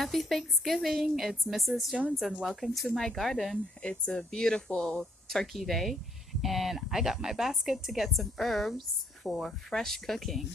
Happy Thanksgiving! It's Mrs. Jones and welcome to my garden. It's a beautiful turkey day and I got my basket to get some herbs for fresh cooking.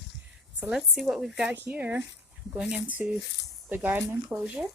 So let's see what we've got here. I'm going into the garden enclosure.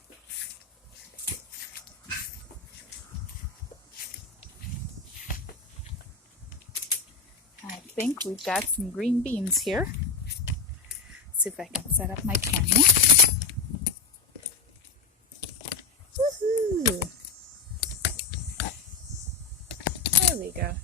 I think we've got some green beans here. Let's see if I can set up my camera. Woohoo! There we go.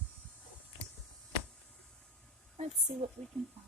Let's see what we can find.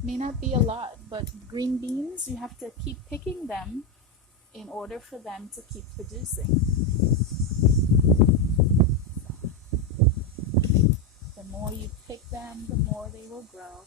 May not be a lot, but green beans, you have to keep picking them in order for them to keep producing. The more you pick them, the more they will grow.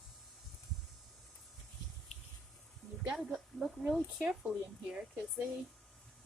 You've got to look really carefully in here because they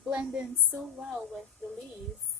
blend in so well with the leaves.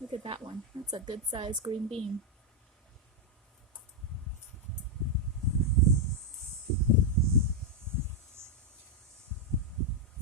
Look at that one. That's a good sized green bean.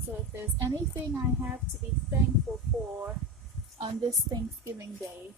So if there's anything I have to be thankful for on this Thanksgiving Day,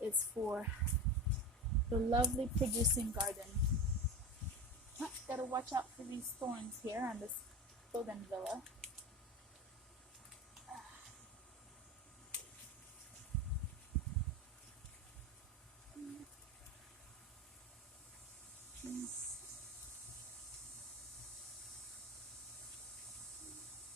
it's for the lovely producing garden. Gotta watch out for these thorns here on this bougainvillea.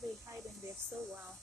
They hide in there so well.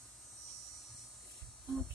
Okay.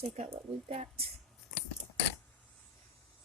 Check out what we've got.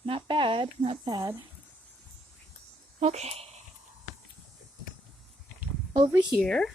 Not bad, not bad. Okay. Over here,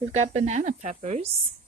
we've got banana peppers.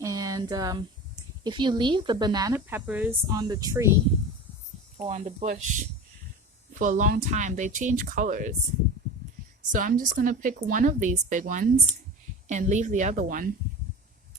And if you leave the banana peppers on the tree or on the bush for a long time, they change colors. So I'm just going to pick one of these big ones and leave the other one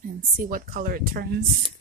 and see what color it turns.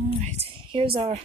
Alright, here's our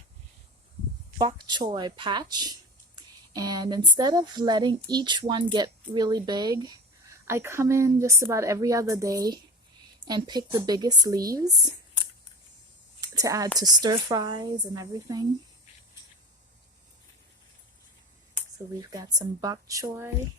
bok choy patch. And instead of letting each one get really big, I come in just about every other day and pick the biggest leaves to add to stir fries and everything. So we've got some bok choy.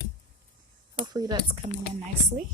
Hopefully that's coming in nicely.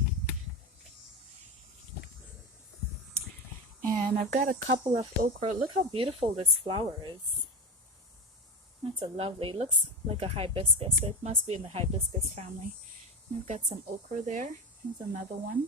And I've got a couple of okra. Look how beautiful this flower is. That's a lovely, it looks like a hibiscus. It must be in the hibiscus family. We've got some okra there. Here's another one.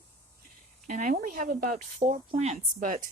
And I only have about 4 plants, but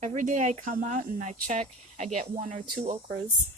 every day I come out and I check, I get 1 or 2 okras.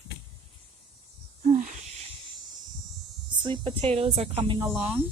Sweet potatoes are coming along.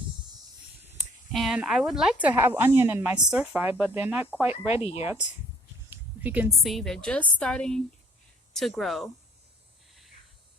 And I would like to have onion in my stir fry, but they're not quite ready yet. If you can see, they're just starting to grow.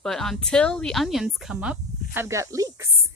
But until the onions come up, I've got leeks.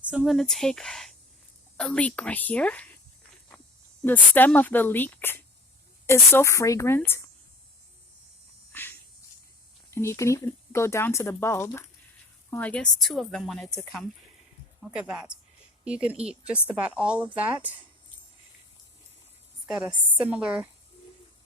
So I'm going to take a leek right here. The stem of the leek is so fragrant. And you can even go down to the bulb. Well, I guess 2 of them wanted to come. Look at that. You can eat just about all of that. It's got a similar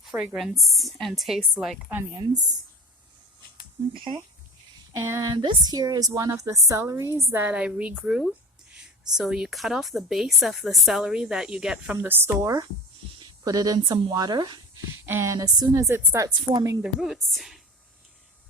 fragrance and taste like onions. Okay. And this here is one of the celeries that I regrew. So you cut off the base of the celery that you get from the store, put it in some water, and as soon as it starts forming the roots,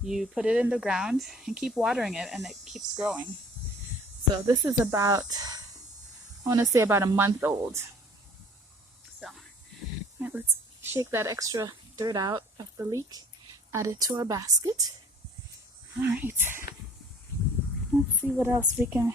you put it in the ground and keep watering it and it keeps growing. So this is about, I want to say about a month old. So right, let's shake that extra dirt out of the leek, add it to our basket. All right, let's see what else we can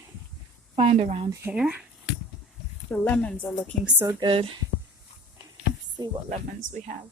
find around here. The lemons are looking so good. Let's see what lemons we have.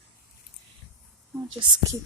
I'll just keep.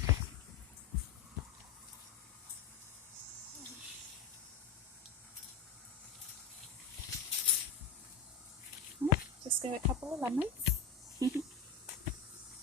Just get a couple of lemons.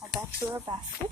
I'll back to our basket.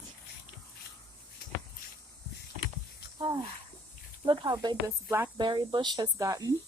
Look how big this blackberry bush has gotten,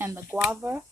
and the guava.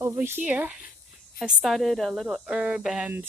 Over here has started a little herb and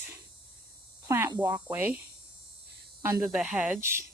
plant walkway under the hedge,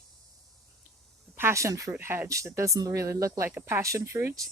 the passion fruit hedge that doesn't really look like a passion fruit.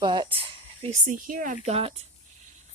But if you see here, I've got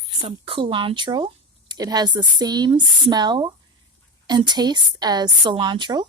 some culantro. It has the same smell and taste as cilantro.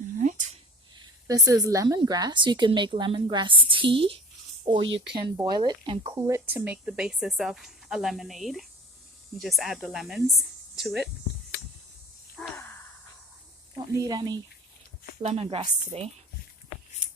All right. This is lemongrass. You can make lemongrass tea, or you can boil it and cool it to make the basis of a lemonade. You just add the lemons to it. Don't need any lemongrass today.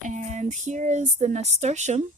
And here is the nasturtium.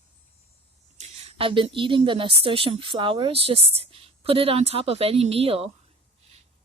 I've been eating the nasturtium flowers. Just put it on top of any meal.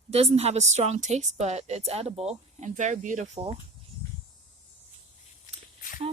It doesn't have a strong taste, but it's edible and very beautiful.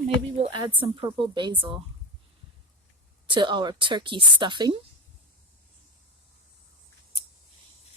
Maybe we'll add some purple basil to our turkey stuffing.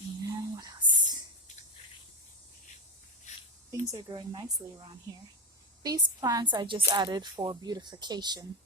And what else? Things are growing nicely around here. These plants I just added for beautification.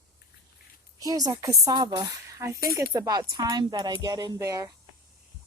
Here's our cassava. I think it's about time that I get in there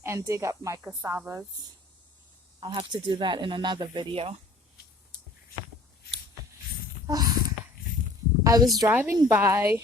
and dig up my cassavas. I'll have to do that in another video. I was driving by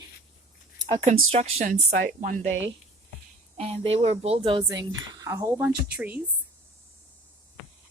a construction site one day, and they were bulldozing a whole bunch of trees.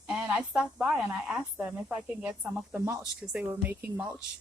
And I stopped by and I asked them if I can get some of the mulch, because they were making mulch.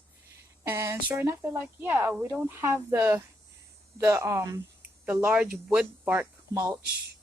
And sure enough, they're like, yeah, we don't have the large wood bark mulch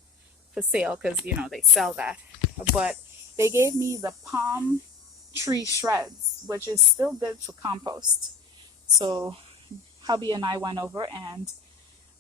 for sale, because you know they sell that. But they gave me the palm tree shreds, which is still good for compost. So hubby and I went over and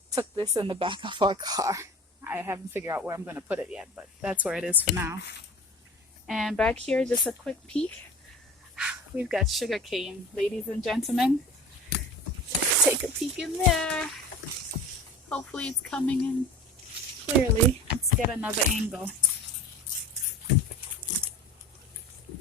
took this in the back of our car. I haven't figured out where I'm going to put it yet, but that's where it is for now. And back here, just a quick peek. We've got sugarcane, ladies and gentlemen. Let's take a peek in there. Hopefully it's coming in clearly. Let's get another angle.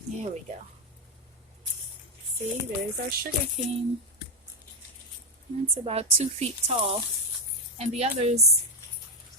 Here we go. See, there's our sugarcane. It's about 2 feet tall, and the others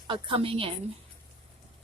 are coming in.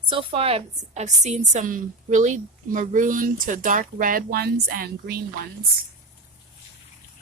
So far, I've seen some really maroon to dark red ones and green ones.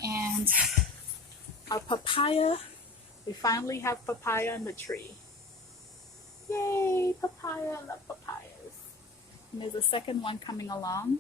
And our papaya, we finally have papaya on the tree. Yay, papaya, I love papayas. And there's a second one coming along.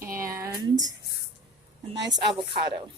And a nice avocado.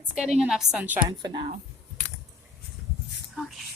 It's getting enough sunshine for now. Okay.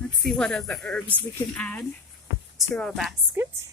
Let's see what other herbs we can add to our basket.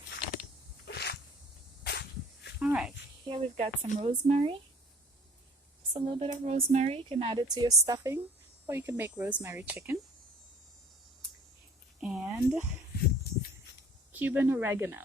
Alright, here we've got some rosemary. Just a little bit of rosemary. You can add it to your stuffing, or you can make rosemary chicken. And Cuban oregano.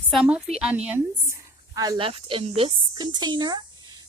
Some of the onions are left in this container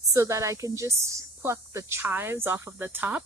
so that I can just pluck the chives off of the top.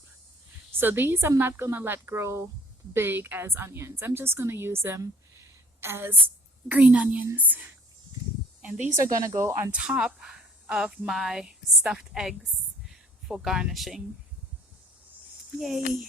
So these I'm not going to let grow big as onions. I'm just going to use them as green onions. And these are going to go on top of my stuffed eggs for garnishing. Yay!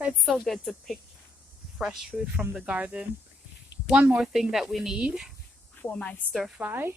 It's so good to pick fresh fruit from the garden. One more thing that we need for my stir fry.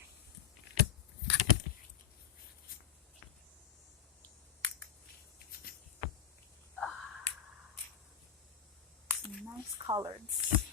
Nice collards.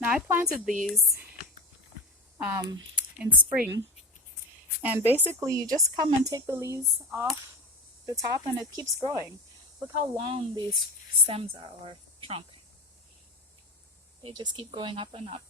Now I planted these in spring, and basically you just come and take the leaves off the top and it keeps growing. Look how long these stems are, or trunk. They just keep going up and up.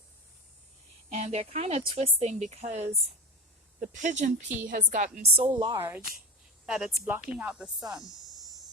And they're kind of twisting because the pigeon pea has gotten so large that it's blocking out the sun.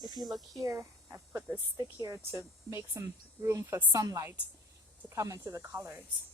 If you look here, I've put this stick here to make some room for sunlight to come into the collards.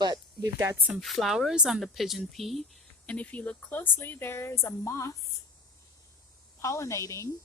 But we've got some flowers on the pigeon pea, And if you look closely, there's a moth pollinating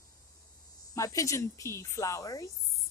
my pigeon pea flowers.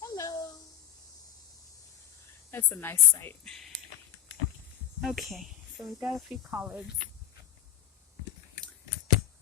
Hello. That's a nice sight. Okay, so we've got a few collards.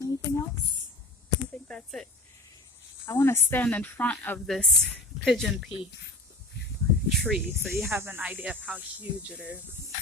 Anything else? I think that's it. I want to stand in front of this pigeon pea tree so you have an idea of how huge it is.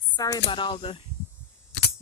Sorry about all the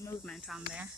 movement on there.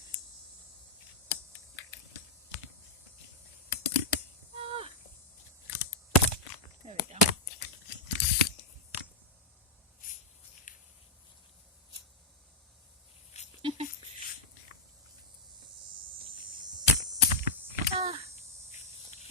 There we go.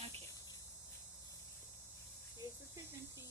Okay. Here's the pigeon pea.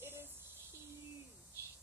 It is huge.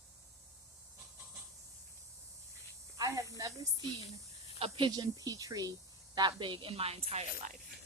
I have never seen a pigeon pea tree that big in my entire life.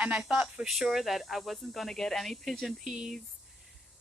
And I thought for sure that I wasn't going to get any pigeon peas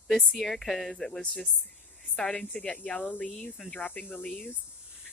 this year because it was just starting to get yellow leaves and dropping the leaves.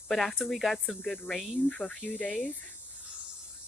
But after we got some good rain for a few days,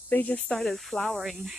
they just started flowering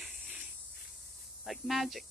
like magic.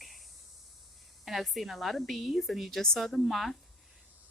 And I've seen a lot of bees, and you just saw the moth.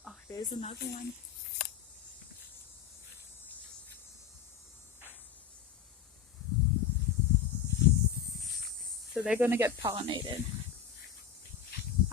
Oh, there's another one. So they're going to get pollinated.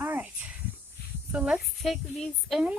All right, so let's take these in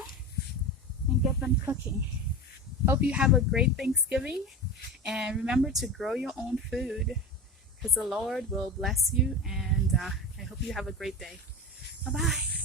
and get them cooking. Hope you have a great Thanksgiving, and remember to grow your own food because the Lord will bless you, and I hope you have a great day. Bye-bye.